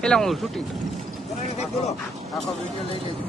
પેલા હું શૂટિંગ આખો વિડીયો લઈ લેજો.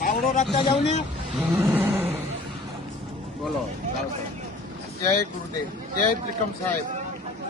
ખાવડો રાખતા જાવ ને. બોલો. જય ગુરુદેવ, જય ત્રિકમ સાહેબ,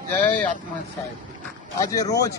જય આત્મા સાહેબ. આજે રોજ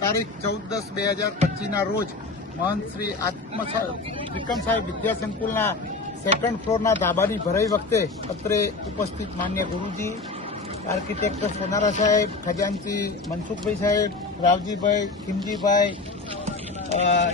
તારીખ 14/10/2025 રોજ મહંત શ્રી ત્રિકમ સાહેબ વિદ્યા સંકુલના સેકન્ડ ફ્લોરના ધાબાની ભરાઈ વખતે અત્રે ઉપસ્થિત માન્ય ગુરુજી, આર્કિટેક્ટર સોનારા સાહેબ, ખજાનચી મનસુખભાઈ સાહેબ, રાવજીભાઈ, ખીમજીભાઈ,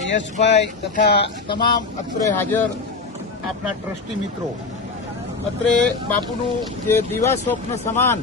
યશભાઈ તથા તમામ અત્રે હાજર આપના ટ્રસ્ટી મિત્રો, અત્રે બાપુનું જે દિવા સ્વપ્ન સમાન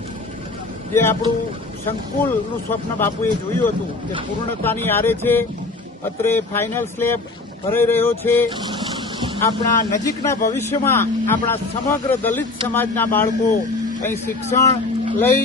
જે આપણું સંકુલનું સ્વપ્ન બાપુએ જોયું હતું તે પૂર્ણતાની આરે છે. અત્રે ફાઇનલ સ્લેબ ભરાઈ રહ્યો છે. આપણા નજીકના ભવિષ્યમાં આપણા સમગ્ર દલિત સમાજના બાળકો અહીં શિક્ષણ લઈ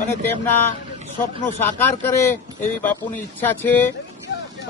અને તેમના સ્વપ્નો સાકાર કરે એવી બાપુની ઈચ્છા છે.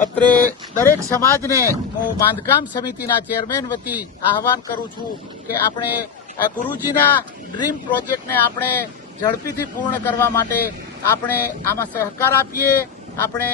અત્રે દરેક સમાજને હું બાંધકામ સમિતિના ચેરમેન વતી આહવાન કરું છું કે આપણે આ ગુરુજીના ડ્રીમ પ્રોજેક્ટને આપણે ઝડપીથી પૂર્ણ કરવા માટે આપણે આમાં સહકાર આપીએ, આપણે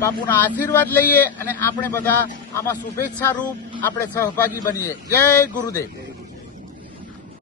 બાપુના આશીર્વાદ લઈએ અને આપણે બધા આમાં શુભેચ્છા રૂપ આપણે સહભાગી બનીએ. જય ગુરુદેવ.